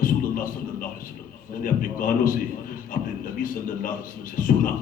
رسول اللہ صلی اللہ علیہ وسلم، میں نے اپنے کانوں سے اپنے نبی صلی اللہ علیہ وسلم سے سنا.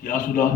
کیا سنا؟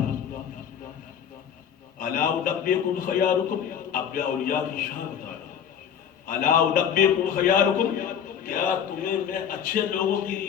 الا انبئکم خیارکم، اپنے اولیاء کی شان بتا رہا. الا انبئکم خیارکم، کیا تمہیں میں اچھے لوگوں کی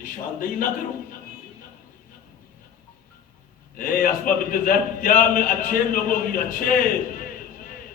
نشاندہی نہ کروں؟ اے اسما بنت زید، کیا میں اچھے لوگوں کی، اچھے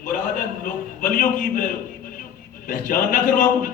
مراد ولیوں کی میں پہچان نہ کرواؤں؟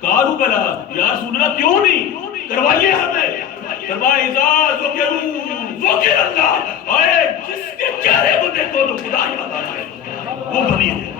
قالوا بلا، یا رسول اللہ کیوں نہیں، کروائیے ہمیں. فرمایا اذا ذکر اللہ، اے جس کے چہرے کو دیکھو تو خدا یاد آ جائے، وہ ولی ہے.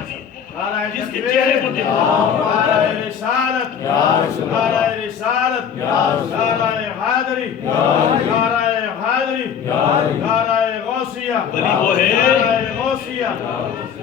جس کے چہرے کو دیکھو. نعرہ رسالت، نعرہ رسالت، نعرہ حیدری، نعرہ حیدری، نعرہ غوثیہ. ولی وہ ہے، نعرہ غوثیہ.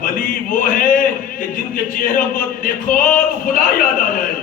ولی وہ ہے کہ جن کے چہروں کو دیکھو تو خدا یاد آ جائے.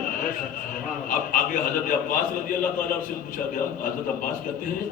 اب آگے حضرت عباس رضی اللہ تعالیٰ سے پوچھا گیا. حضرت عباس کہتے ہیں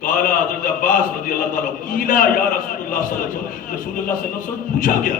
قالا، حضرت عباس رضی اللہ تعالیٰ قیلا یا رسول اللہ صلی اللہ علیہ وسلم، رسول اللہ صلی اللہ علیہ وسلم پوچھا گیا،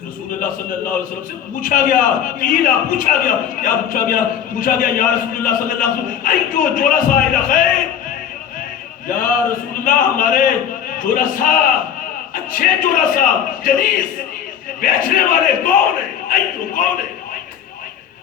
رسول اللہ صلی اللہ علیہ وسلم سے پوچھا گیا. قیلا پوچھا گیا، کیا پوچھا گیا؟ پوچھا گیا یا رسول اللہ صلی اللہ علیہ وسلم ایو جلساء الخیر، یا رسول اللہ ہمارے جلساء، اچھے جلساء، جلیس، بیٹھنے والے کون ہیں؟ ایو کون ہیں؟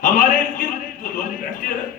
ہمارے جو لوگ بیٹھتے ہیں،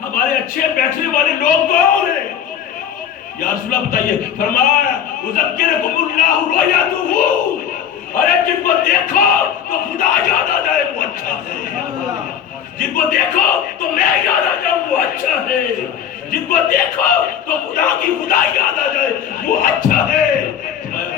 ہمارے اچھے بیٹھنے والے لوگ کون ہیں؟ یا رسول اللہ بتائیے. فرمایا اذکرکم اللہ رؤیتہ، ارے جن کو دیکھو تو خدا یاد آ جائے وہ اچھا ہے. جن کو دیکھو تو میں یاد آ جاؤں وہ اچھا ہے. جن کو دیکھو تو خدا کی خدا یاد آ جائے وہ اچھا ہے.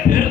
پھر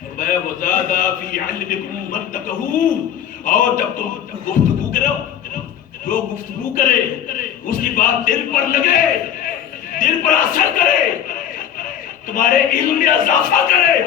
فرمایا وزادہ فی علمکم منطقہ، اور جب تم گفتگو کرو، جو گفتگو کرے اس کی بات دل پر لگے، دل پر اثر کرے، تمہارے علم میں اضافہ کرے،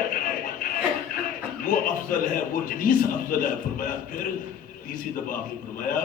وہ افضل ہے، وہ جلیس افضل ہے. فرمایا پھر تیسری دفعہ آپ نے فرمایا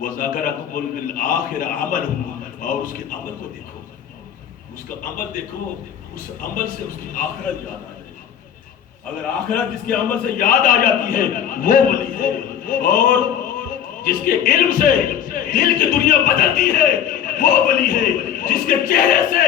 وَذَكَرَكُمُ بِالْآخِرَ عَمَلُهُ، اور اس کے عمل کو دیکھو، اس کا عمل دیکھو، اس عمل سے اس کی آخرت یاد آ جائے. اگر آخرت جس کے عمل سے یاد آ جاتی ہے وہ ولی ہے، اور جس کے علم سے دل کی دنیا بدلتی ہے وہ ولی ہے. جس کے چہرے سے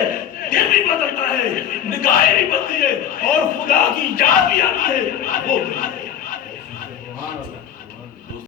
دل بھی بدلتا ہے، نگاہیں بھی بدلتی ہے اور خدا کی یاد بھی آتی ہے وہ ولی ہے.